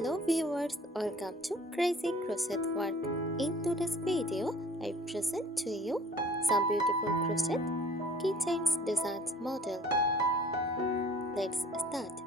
Hello viewers, welcome to Crazy Crochet Work. In today's video, I present to you some beautiful crochet keychains designs model. Let's start.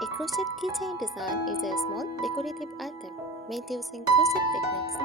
A crochet keychain design is a small decorative item made using crochet techniques,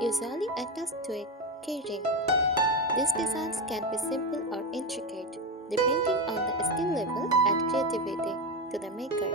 usually attached to a keyring. These designs can be simple or intricate, depending on the skill level and creativity to the maker.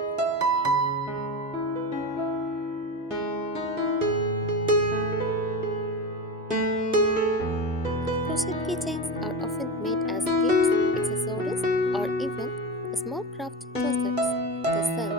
Crochet keychains are often made as gifts, accessories, or even small craft projects to sell.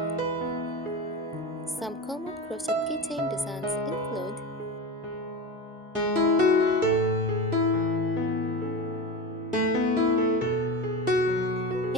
Some common crochet keychain designs include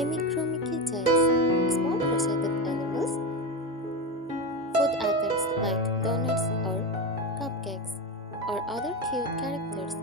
amigurumi keychains, small crocheted animals, food items like donuts or cupcakes, or other cute characters.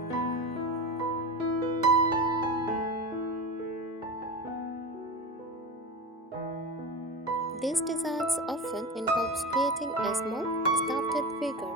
These designs often involve creating a small stuffed figure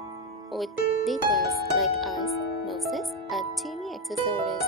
with details like eyes, noses, and teeny accessories.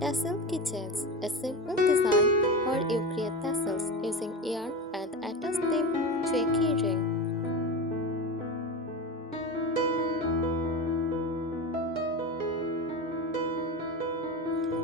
Tassel keychains, a simple design where you create tassels using yarn and attach them to a keyring.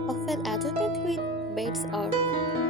Often adorned with beads or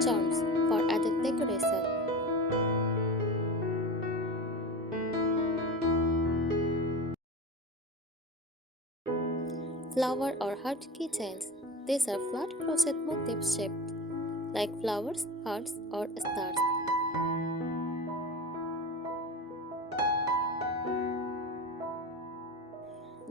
charms for added decoration. Flower or heart keychains. These are flat crochet motifs shaped like flowers, hearts, or stars.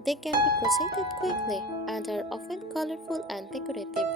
They can be crocheted quickly and are often colorful and decorative.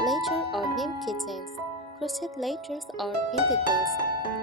Letter or name keychains. Crochet letters or initials,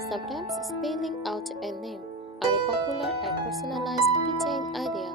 sometimes spelling out a name, are a popular and personalized keychain idea.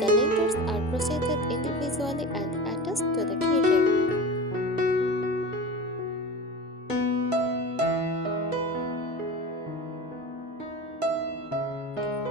The letters are crocheted individually and attached to the keyring.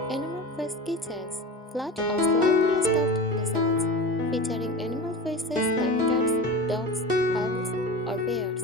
Animal face keychains, flat or slightly stuffed designs featuring animal faces like cats, dogs, owls, or bears.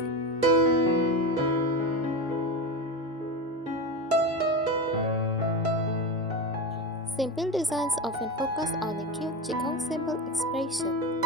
Simple designs often focus on a cute chicken symbol expression.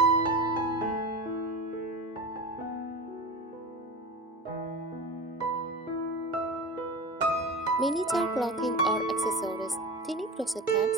Miniature clothing or accessories, tiny crochet tags,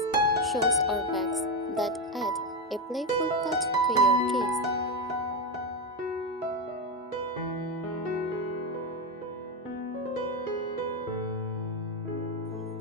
shoes or bags that add a playful touch to your keys.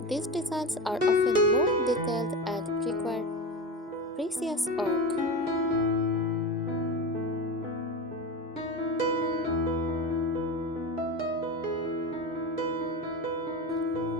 These designs are often more detailed and require precious work.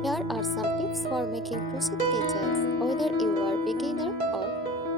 Here are some tips for making crochet keychains, whether you are beginner or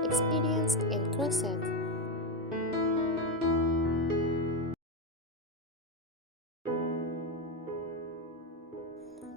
experienced in crochet.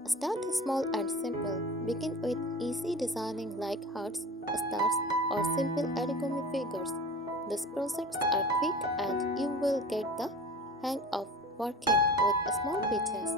Start small and simple. Begin with easy designing like hearts, stars, or simple origami figures. These projects are quick and you will get the hang of working with small pieces.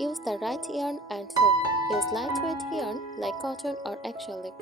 Use the right yarn and hook. Use lightweight yarn like cotton or acrylic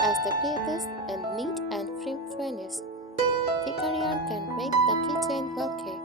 as the creates a neat and firm finish. Thicker yarn can make the keychain bulky.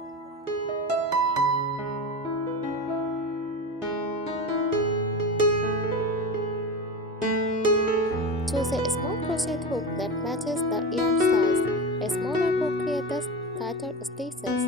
Choose a small crochet hook that matches the yarn size. A smaller hook creates tighter stitches stitches,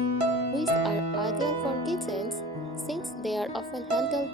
which are ideal for keychains since they are often handled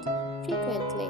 frequently.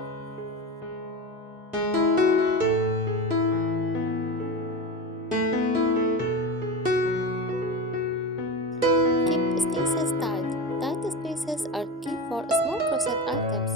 Keep stitches tight. Tight spaces are key for small crochet items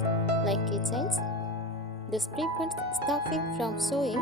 like keychains. This prevents stuffing from showing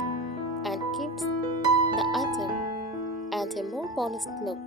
and keeps the item and a more polished look.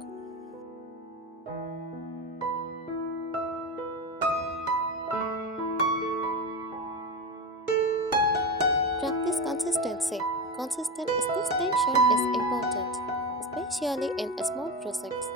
Practice consistency. Consistent stitch tension is important, especially in small projects.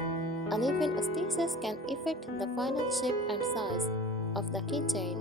Uneven stitches can affect the final shape and size of the keychain.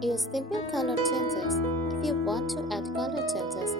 Use simple color changes. If you want to add color changes,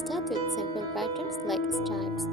start with simple patterns like stripes.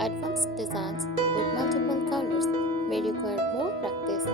Advanced designs with multiple colors may require more practice.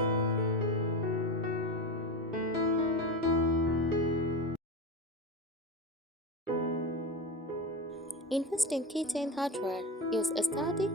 Invest in keychain hardware. Use sturdy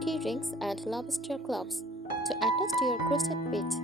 key rings and lobster claws to attach to your crochet bit.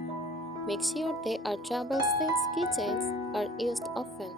Make sure they are durable since keychains are used often.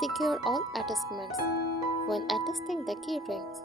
Secure all attachments. When adjusting the key rings,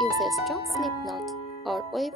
use a strong slip knot or weave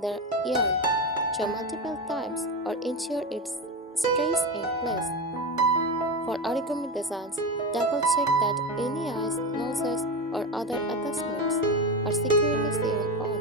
the yarn through multiple times or ensure it stays in place. For origami designs, double check that any eyes, noses, or other attachments are securely sewn on.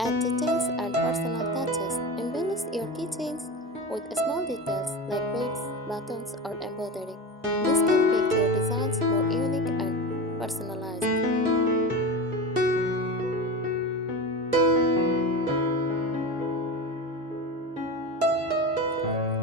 Add details and personal touches. Embellish your keychains with small details like beads, buttons, or embroidery. This can make your designs more unique and personalized.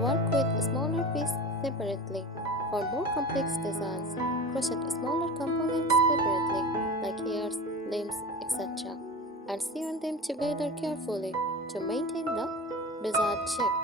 Work with smaller pieces separately. For more complex designs, crochet smaller components separately, like ears, limbs, etc., and sew them together carefully to maintain the desired shape.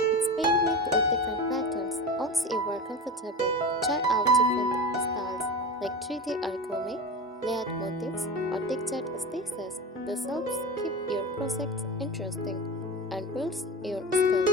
Experiment with different patterns. Once you are comfortable, try out different styles like 3D origami, layered motifs, or textured stitches. This helps keep your projects interesting and builds your skill.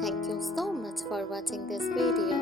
Thank you so much for watching this video.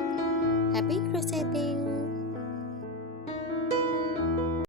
Happy crocheting!